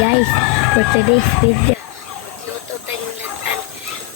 guys, for today's video, magluto tayong latan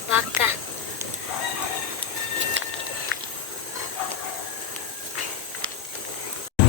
baka.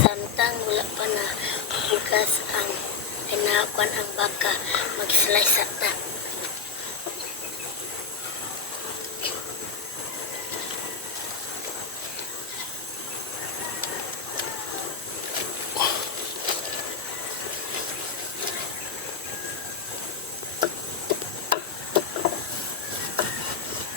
Samtang wala pa na bukas ang hinakuan ang baka, mag-slice ata.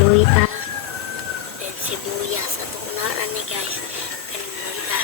Luya, then sibuyas at unaan ni guys, kanang luya.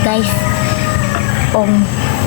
Guys,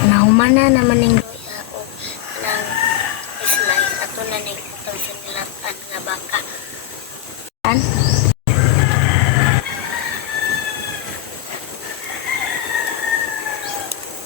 nahuman na naman yung luya o ng slice ato na ning itong sinilatan nga baka.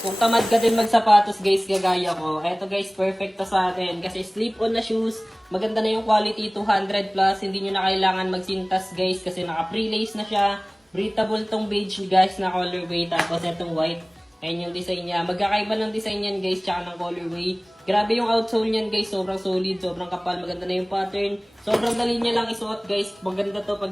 Kung tamad ka din magsapatos guys, gagaya ko, eto guys, perfect to sa atin kasi slip-on na shoes, maganda na yung quality, 200 plus, hindi nyo na kailangan magsintas guys kasi naka-pre-lace na siya. Breathable tong beige guys na colorway, tapos itong white. Ayan yung design niya. Magkakaiba ng design niyan guys, tsaka ng colorway. Grabe yung outsole niyan guys, sobrang solid, sobrang kapal, maganda na yung pattern. Sobrang dali niya lang isuot guys. Maganda to pag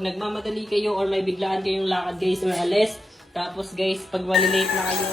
nagmamadali kayo or may biglaan kayong lakad guys or alis. Tapos guys, pag malilate na kayo.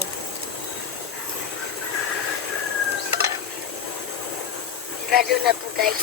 Sigurado na po guys.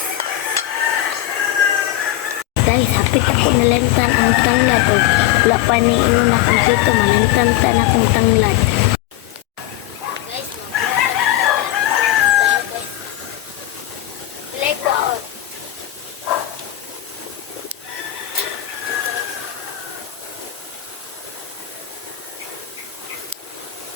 Guys, hapit ako nalantan ang tanglad o wala pa ni ino na kung dito malantan akong tanglad. Guys, bilay ko out.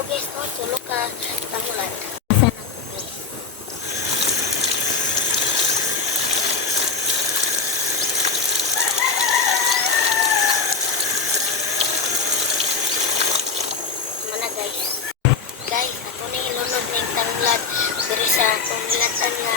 Guys, tulog ka tangulan. Sana ko guys. Mana guys? Guys, ako na ilunod ng tanglad pero sa tumilatan nga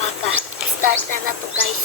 baka. Start na to guys.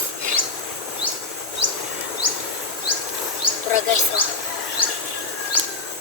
Tara guys, oh.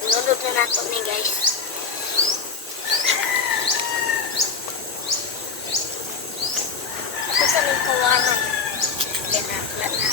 Ilunod na nato ni guys. Sa may kawaran kinakla na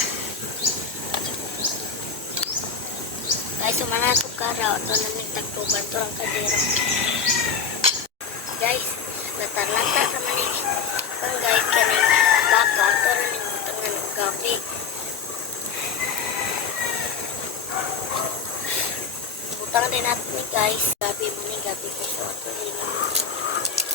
guys, sumanato ka raw ito na may tagtuban ito ang kadira guys, natalata naman ang guys kaning baka ito rin yung tangan ng gabi butang din natin ni guys gabi mo ni gabi kasi ito rin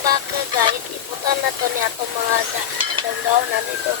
baka guys, iputan na to ni atong mga daw na nito.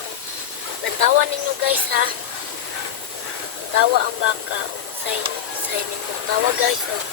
Nantawa ninyo guys ha. Tawa ang baka. Say nito. Tawa guys oh.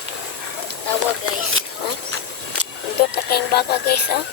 Tawa guys. Oh. Ito ta kayong baka guys oh.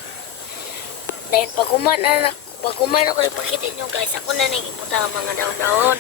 Dahil pag-uman ako ipakita nyo guys, ako na nang iputa ang mga daon-daon.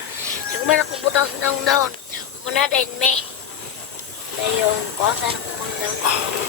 Pag-uman ako iputa ang daon-daon, muna dahil me. Dahil yung kuwasan ako mga daon-daon.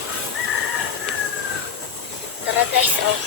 Tara guys, oh.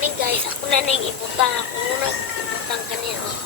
Ano guys, ako na nang iputang. Ako muna iputang kanina, oh.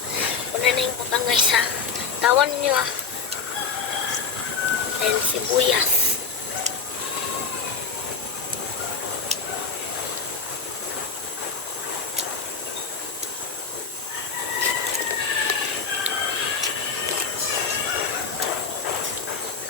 Ako na nang iputang guys, ha. Tawan nyo, ah. Dahil sibuyas.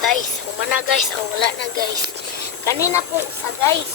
Guys, humana guys, oh, wala na guys. Kanina po sa guys.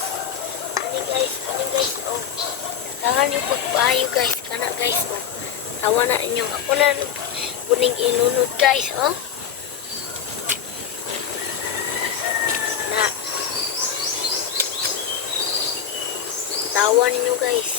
Kani guys, oh. Tangan yung pagpayo guys, kana guys, oh. Tawa na inyo. Ako na kuning inunod guys, oh. Na. Tawan nyo guys.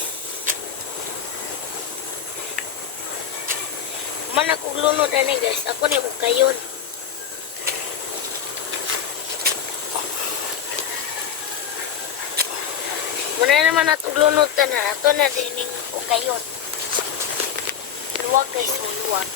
Man ako lunod na guys. Ako na yung kayon. Muna naman natong lunod na na. Ito na dining ukayon. Luwag guys, luwag.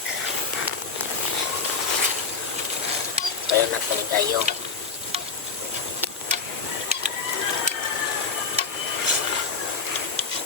Kayo na pa kayo.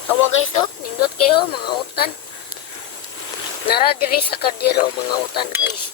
Tawa guys, oh. Nindot kayo, mga utan. Nara diri sa kardiro, mga utan guys.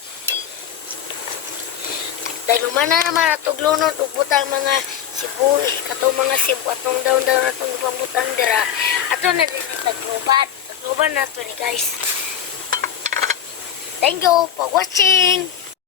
Dahil mana naman natong lunod, uputang mga sibuy, katong mga sibu, atong daon-daon atong ipamutang dira. Ato na din tagluban. Tagluban na to ni guys. Thank you for watching.